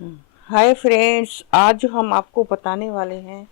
Hi friends, आज जो हम आपको बताने वाले हैं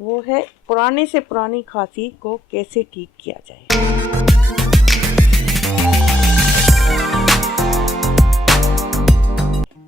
वो है पुराने से पुरानी खांसी को कैसे ठीक किया जाए।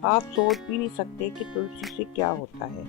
आप सोच भी नहीं सकते कि तुलसी से क्या होता है।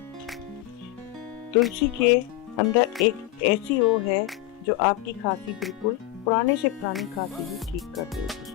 तुलसी के अंदर एक ऐसी वो है जो आपकी खांसी बिल्कुल पुराने से पुरानी खांसी भी ठीक कर देगी।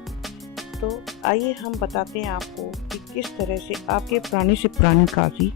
तो आइए हम बताते हैं आपको कि किस तरह से आपके पुरानी से पुरानी खांसी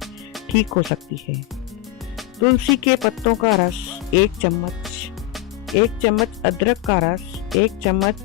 ठीक हो सकती है। तुलसी के पत्तों का रस 1 चम्मच अदरक का रस 1 चम्मच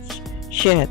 शहद,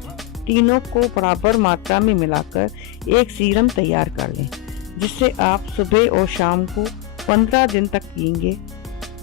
तीनों को बराबर मात्रा में मिलाकर एक सीरम तैयार कर लें, जिससे आप सुबह और शाम को 15 दिन तक पिएंगे।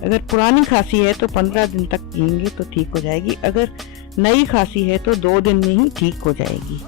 अगर पुरानी खांसी है तो 15 दिन तक पिएंगे तो ठीक हो जाएगी। अगर नई खांसी है तो 2 दिन में ही ठीक हो जाएगी।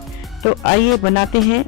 तो आइए बनाते हैं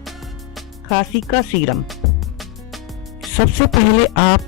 खांसी का सीरम। सबसे पहले आप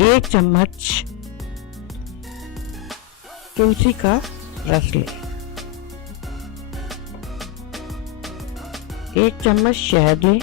1 चम्मच तुलसी का रस लें, 1 चम्मच शहद लें,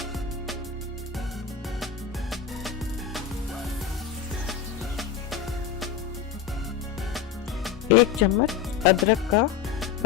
1 चम्मच अदरक का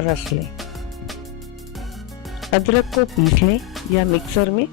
रस लें। अदरक को पीस लें या मिक्सर में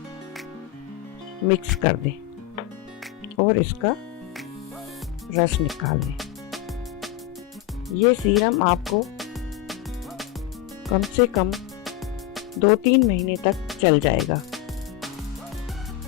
मिक्स कर दें और इसका रस निकाल लें। ये सीरम आपको कम से कम 2-3 महीने तक चल जाएगा।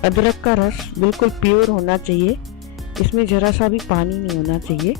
अदरक का रस बिल्कुल प्योर होना चाहिए, इसमें जरा सा भी पानी नहीं होना चाहिए।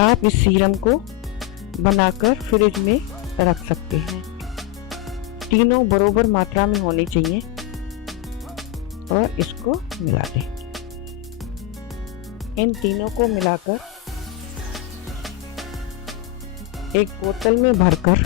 आप इस सीरम को बनाकर फ्रिज में रख सकते हैं। तीनों बराबर मात्रा में होने चाहिए और इसको मिला दें। इन तीनों को मिलाकर एक बोतल में भरकर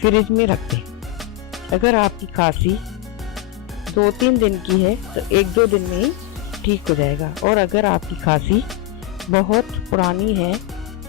फ्रिज में रख दें। अगर आपकी खांसी 2-3 दिन की है तो 1-2 दिन में ही ठीक हो जाएगा, और अगर आपकी खांसी बहुत पुरानी है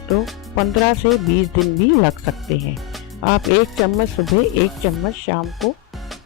तो 15 से 20 दिन भी लग सकते हैं। आप 1 चम्मच सुबह 1 चम्मच शाम को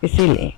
इसे लें।